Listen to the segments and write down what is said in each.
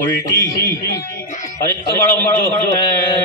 उल्टी और इतना बड़ा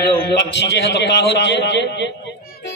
जो पक्षी जो है तो का हो जाए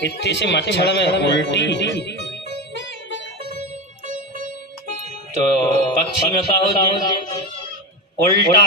इतने से मच्छर में उल्टी तो पक्षी में का हो जाए उल्टा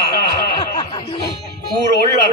पूरा उल्टा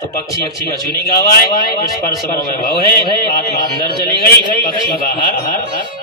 तो पक्षी अक्षी का सुनी गावाए इस पर समय में भाव है आत्मा अंदर चली गई पक्षी बाहर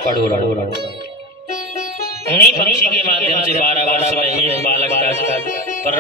पड़ो उन्हीं पक्षी के माध्यम से 12 वर्ष में एक बालक का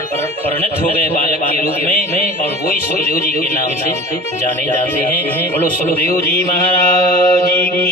परिणत हो गए बालक के रूप में और वही सुखदेव जी के नाम से जाने जाते हैं। बोलो सुखदेव जी महाराज की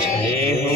जय हो।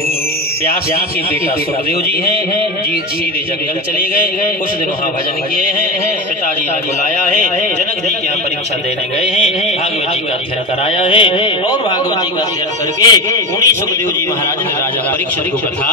व्यास जी के बेटा सुखदेव जी हैं जी सीधे जंगल चले गए कुछ दिन वहाँ भजन किए हैं पिताजी ने बुलाया है जनक जी के यहाँ परीक्षा देने गए हैं भागवत जी का अध्ययन कराया है और भागवत जी का अध्ययन करके उन्हीं सुखदेव जी महाराज ने राजा परीक्षित को कथा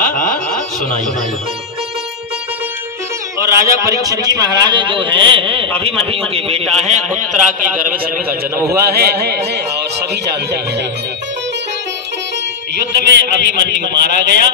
सुनाई और राजा परीक्षित जी महाराज जो है अभिमन्यु के बेटा है उत्तरा के गर्भ से उनका जन्म हुआ है और सभी जानते हैं युद्ध में अभिमन्यु मारा गया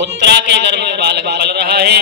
उत्तरा के गर्भ में बालक पल रहा है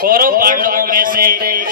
कौरव पांडवों में से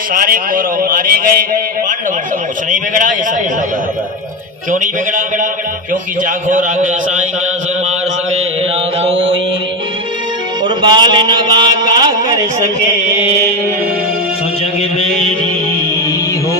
सारे कौरव मारे गए पांडवों का कुछ नहीं बिगड़ा क्यों नहीं बिगड़ा क्योंकि जागो रागे साइया से मार सके ना कोई और बाल नवा का कर सके सो जग बेरी हो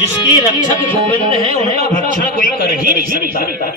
जिसकी रक्षक गोविंद है उनका भक्षण कोई कर ही नहीं सकता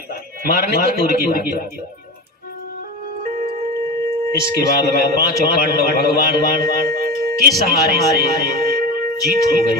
मारने तो दूर की बात। इसके बाद में पांचों पांडव भगवान के सहारे से जीत हो गई।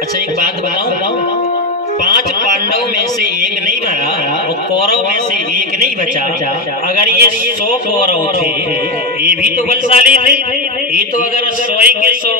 अच्छा एक बात बताऊं 5 पांडव में से एक नहीं मरा और कौरव में से एक नहीं बचा अगर ये 100 कौरव थे ये भी तो बलशाली थे ये तो अगर 100 के 100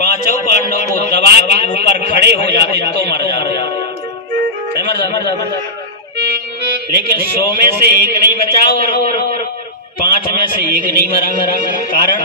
पांचों पांडवों को दबा के ऊपर खड़े हो जाते तो मर जाते लेकिन 100 में से एक नहीं बचा और 5 में से एक नहीं मरा कारण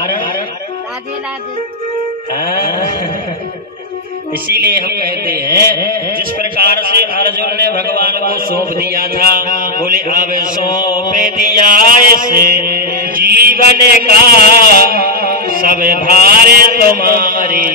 इसीलिए हम कहते हैं जिस प्रकार से अर्जुन ने भगवान को सौंप दिया था बोले अब सौंप दिया इसे जीवन का सब भार तुम्हारे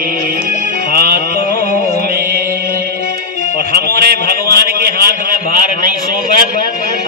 हाथों में और हमारे भगवान के हाथ में भार नहीं सौंपत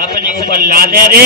अपने ऊपर लादे रे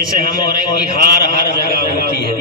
इसे हमारे की हार हर जगह होती है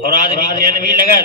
और आदमी कहने भी लगा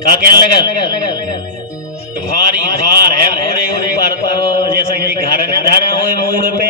क्या कहने लगा भारी भार है मोरे ऊपर तो जैसा कि घर न धरा हुए मूड पे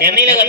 कहने लगा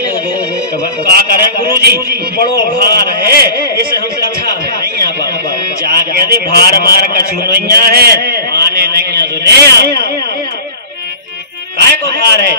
तो क्या करें गुरुजी बड़ो भार है इसे हम कथा नहीं आ जाके दे भार मार कछु नहीं है आने नहीं सुने काय को भार है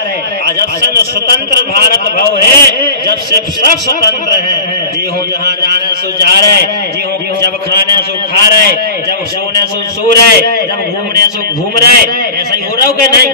जब से स्वतंत्र भारत भाव है जब से सब स्वतंत्र है जी हो जहाँ जाने सो जा रहे जी हो जब खाने सो खा रहे जब सोने सो सो रहे जब घूमने सो घूम रहे ऐसा ही हो रहा हो क्या नहीं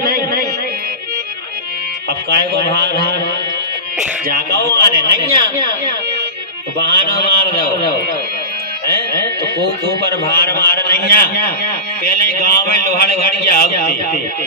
अब काय को भार जागाओ आने नहीं तो बहाना मार दो तो को ऊपर भार मार नहीं पहले गांव में लोहड़ घड़िया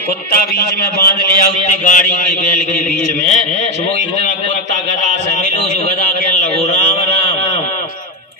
कुत्ता बीच में बांध ले आते गाड़ी के बैल के बीच में सुबह एक दिन कुत्ता गधा से मिलो जो गधा कहने लगो राम राम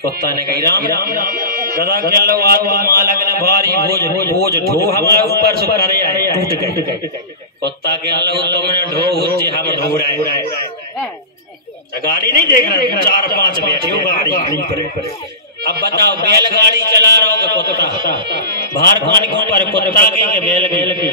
कुत्ता ने कही राम राम गधा कहने लगो आज तो मालक ने भारी बोझ ढो हमारे ऊपर से करे टूट गए कुत्ता कहने लगो तुमने ढो होते हम ढो रहे गाड़ी नहीं देख रहे 4-5 बैठे हो गाड़ी पर अब बताओ बैलगाड़ी चला रहा हो कुत्ता भार खाने के ऊपर कुत्ता की के बैल की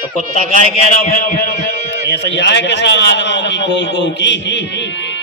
तो कुत्ता काय कह रहा फिर ऐसा आए के साथ आदमों की को की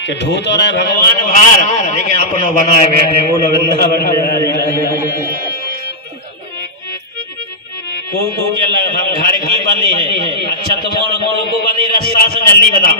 कि ढो तो रहे भगवान भार लेकिन अपनो बनाए बैठे बोलो वृंदावन को के लगा हम घर की बंदी है अच्छा तुम को बंदी रास्ता से जल्दी बता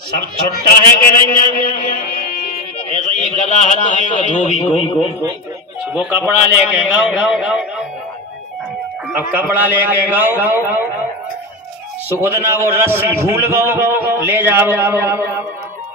सब छुट्टा है कि नहीं ऐसा ये गधा है तो एक धोबी को वो कपड़ा लेके गाओ अब कपड़ा लेके गाओ सुखदना वो रस्सी भूल गो ले जाओ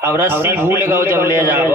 अब रस्सी भूल गो जब ले जाओ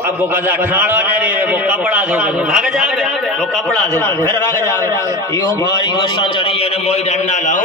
अब वो गधा ठाड़ो नहीं रे वो कपड़ा दो भाग जावे वो कपड़ा दो फिर भाग जावे यो भारी गुस्सा चढ़ी ने मोई डंडा लाओ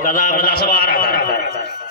गधा बदा सवार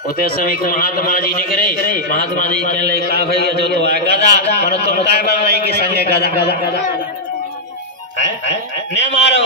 उते समय महात्मा जी निकले महात्मा जी कहले का भैया जो तो है गधा मन तुम काय भाई के संगे गधा है ने मारो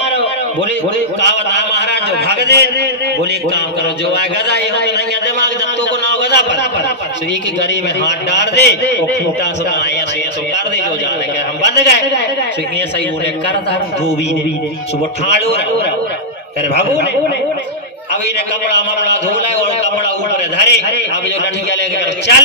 बोली का बता महाराज जो भाग दे बोली काम करो जो है गधा ये तो नहीं है दिमाग जब तो को ना गधा पर सो ये की गरी में हाथ डाल दे और खूंटा से ऐसे ऐसे कर दे जो जाने के हम बंद गए सो ये सही उन्हें करता धोबी ने सो वो ठाड़ो फिर भागो ने अब इन्हें कपड़ा मपड़ा धोला और कपड़ा ऊपर धरे अब जो लठिया लेकर चल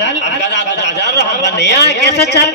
अब गधा तो जा रहा हम बंद यहाँ कैसे चल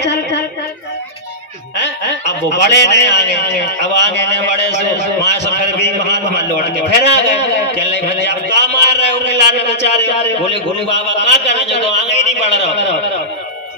अब वो बड़े ने आगे अब आगे ने बड़े से मां से फिर भी महात्मा लौट के फिर आ गए चल भाई अब का मार रहे हो लाने बेचारे बोले गुरु बाबा का करे जो तो आगे ही नहीं बढ़ रहा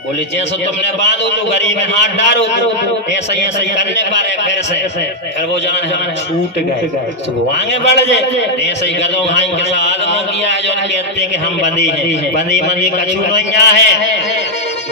बोले जैसे तुमने बांधो तो गरीब में हाथ डालो तो ऐसा ही करने पारे फिर से फिर वो जान हम छूट गए तो आगे बढ़ जाए ऐसे ही गधों भाई के साथ आदमों किया है जो कहते हैं कि हम बंदी हैं बंदी कछु नहीं है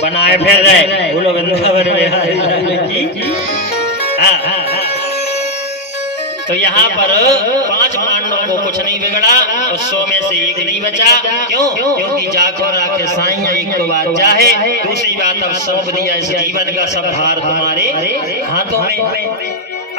बनाए फिर रहे बोलो वृंदावन में तो यहाँ पर 5 पांडवों को कुछ नहीं बिगड़ा और 100 में से एक नहीं बचा क्यों क्योंकि जाको राखे साईं एक तो बात चाहे दूसरी बात अब सौंप दिया इस जीवन का सब भार तुम्हारे हाथों में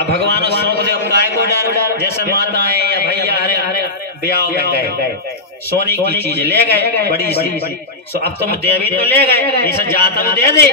अब भगवान सौंप दे काय को डर जैसे माता है या भैया अरे ब्याह में गए सोने की चीज ले गए बड़ी सी सो अब तुम देवी तो ले गए इसे जाता दे दे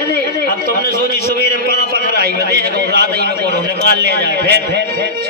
अब तुमने सोची सवेरे पाँव पकड़ाई में दे रात ही में कौन निकाल ले जाए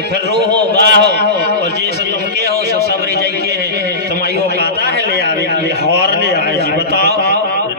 फिर रोहो गाहो और जैसे तुम के हो सो सबरे जाइए है तुम आयो कहता है ले आवे हौर ले आए जी बताओ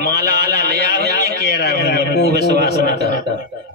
माला आला ले आवे ये कह रहा है को विश्वास न कर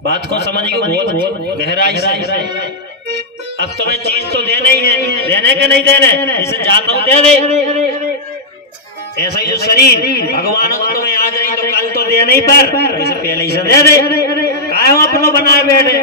बात को समझिए बहुत गहराई से अब तुम्हें चीज तो देना ही है देने के नहीं देने इसे जाता हूँ दे दे ऐसा ही जो शरीर भगवान तुम्हें आज नहीं तो कल तो दे नहीं पर इसे पहले ही से दे दे काय हो अपनो बनाए बैठे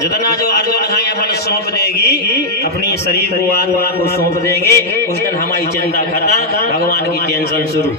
जितना जो अर्जुन खाई अपन सौंप देगी अपनी शरीर को आत्मा को सौंप देंगे उस दिन हमारी चिंता खत्म भगवान की टेंशन शुरू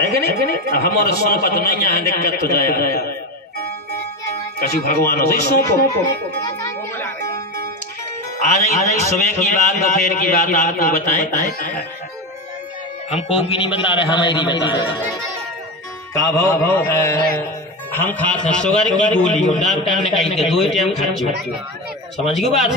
है कि नहीं हमारे सौंपत नहीं यहाँ दिक्कत हो जाएगा कछु भगवान से सौंपो आज सुबह की बात दोपहर की बात आपको बताएं हमको की नहीं बता रहे हमें नहीं बता रहे का भाव हम खाते हैं शुगर की गोली डॉक्टर ने कही कि 2 टाइम खा समझ गए बात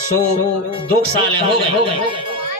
सो 2 साल हो गए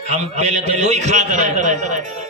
हम पहले तो 2 ही खाते रहे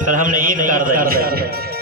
फिर हमने ईद कर दी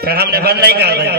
फिर हमने बंद नहीं कर दिया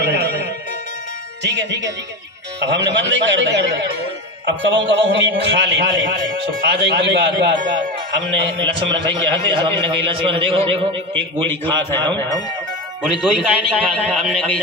ठीक है अब हमने बंद नहीं कर दिया अब कबों हम ये खा ले सो आ जाएगी बात हमने लक्ष्मण भाई के हाथ हमने कही लक्ष्मण देखो एक गोली खाते हैं हम बोले 2 ही काय नहीं खाते हमने कही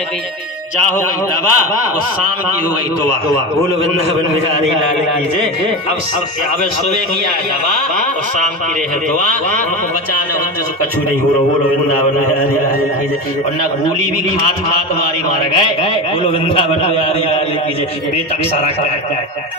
जा हो गई दवा और शाम की हो गई दुआ बोलो वृंदावन बिहारी लाल की जय अब सुबह किया दवा और शाम की रहे दुआ उनको बचाना उनसे से कछु नहीं हो रहा बोलो वृंदावन बिहारी लाल की जय और ना गोली भी खात मारी मार गए बोलो वृंदावन बिहारी लाल की जय बेतक सारा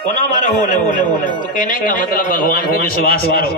कोना मारे होने तो कहने का मतलब भगवान पे विश्वास करो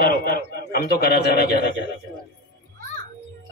हम तो करा थे क्या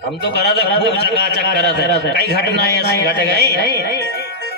हम तो करा था खूब चकाचक करा था कई घटनाएं ऐसी घट गई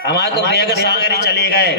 हमारे तो बेग सागर ही चले गए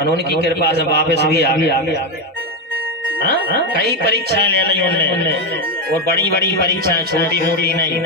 उन्होंने की कृपा से वापस भी आ गए कई परीक्षाएं ले ली उनने और बड़ी परीक्षाएं छोटी मोटी नहीं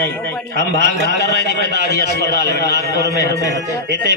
हम भागवत कर रहे थे पिताजी अस्पताल में नागपुर में इतने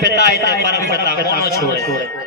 पिता इतने परम पिता कौन छोड़े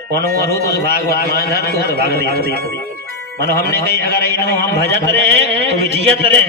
कौन और तो भागवत माधर तो भागवत मानो हमने कही अगर इनको हम भजत रहे तो जियत रहे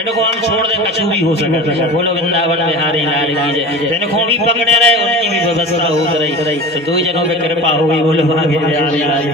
इनको हम छोड़ दे कछु भी हो सके बोलो वृंदावन बिहारी लाल की जय इनको भी पकड़े रहे उनकी भी व्यवस्था हो रही तो 2 जगहों पे कृपा हो गई बोलो आगे बिहारी लाल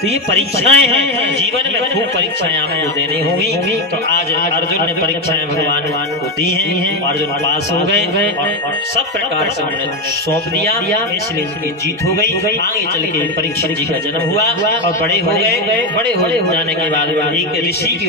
तो ये परीक्षाएं हैं जीवन में खूब परीक्षाएं आपको देनी होगी तो आज अर्जुन ने परीक्षाएं भगवान को दी हैं अर्जुन पास हो गए और सब प्रकार से उन्होंने सौंप दिया इसलिए उनकी जीत हो गई आगे चल के परीक्षित जी का जन्म हुआ और बड़े हो गए हो जाने के बाद एक ऋषि की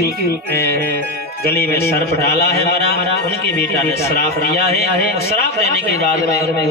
गले में सर्प डाला है मरा उनके बेटा ने श्राप दिया है और श्राप देने के बाद में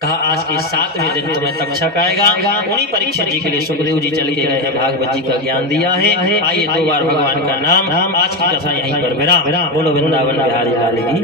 कहा आज के 7वें दिन तुम्हें तक्षक आएगा। उन्हीं परीक्षित जी के लिए सुखदेव जी चल के गए हैं, भागवत जी का ज्ञान दिया है। आइए 2 बार भगवान का नाम। आज की कथा यहीं पर विराम। बोलो वृंदावन बिहारी लाल की।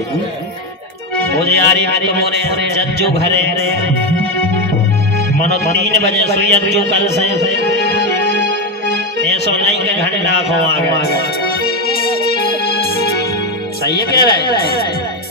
उजियारी में तुम्हारे जज्जू घरे मनो 3 बजे सुई अज्जू कल से ऐसो नहीं के घंटा खो आ गया। सही है कह रहे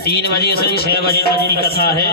3 बजे से 6 बजे तक की कथा है।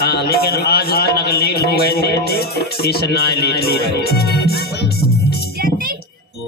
हाँ, लेकिन आज तक लेट हो गए थे, इस ना लेट हो गए।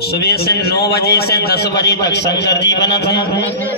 सुबह से 9 बजे से 10 बजे तक शंकर जी बना था।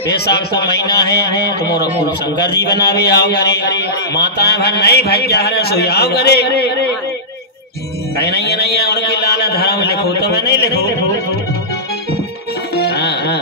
बैसाख का महीना है, तुम्हारा खूब शंकर जी बना भी आओ करे। माताएं भर नहीं भाई क्या हरे सो आओ करे। कहीं नहीं है उनकी लाना धर्म लिखो तो मैं नहीं लिखो।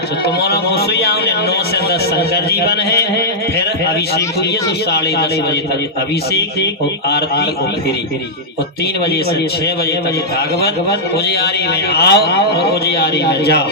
तो तुम्हारा खुशियाँ 9 से 10 शंकर जीवन है। फिर अभिषेक हुई है 10:30 बजे तक अभिषेक और आरती और फिरी, और 3 बजे से 6 बजे तक भागवत। उजियारी में आओ और उजियारी में जाओ।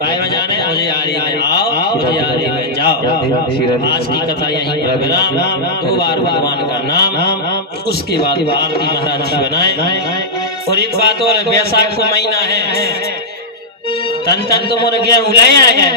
काय बजाने उजियारी में आओ, उजियारी में जाओ। आज की कथा यहीं पर विराम। 2 बार भगवान का नाम, उसके बाद आरती महाराज जी बनाए। और एक बात और, बैसाख को महीना है, तन तो मोरे गया उलाए आ गए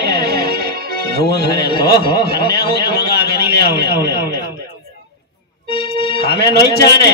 भगवान घरे तो अन्य हो तो मंगा के नहीं ले आओ। हमें नहीं जाने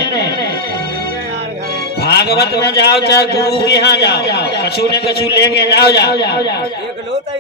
भागवत में जाओ चाहे गुरु के यहाँ जाओ, कछु न कछु लेके जाओ,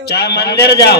चाहे मंदिर जाओ,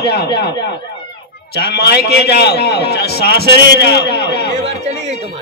चाहे मायके जाओ, चाहे सासरे जाओ,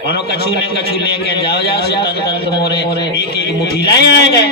मनो कछु न कछु लेके जाओ। तन मोरे एक मुट्ठी लाए आएंगे।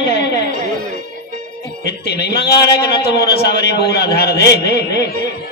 इतने नहीं मंगा रहे कि न तुम्हारा सावरी पूरा धर दे,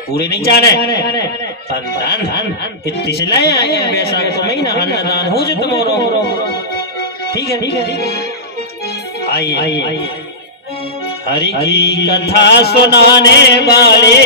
पूरे नहीं जाने। तन इतनी से लाए आएंगे। बैसाख तो महीना अन्नदान हो जाए तुम्हारा। ठीक है। आइए हरि की कथा सुनाने वाले,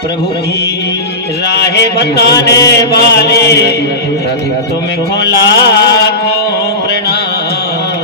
प्रभु की राहें बताने वाले, तुमको लाखों प्रणाम,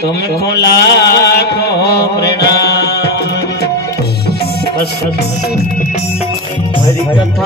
तुमको लाखों प्रणाम। बस हरि कथा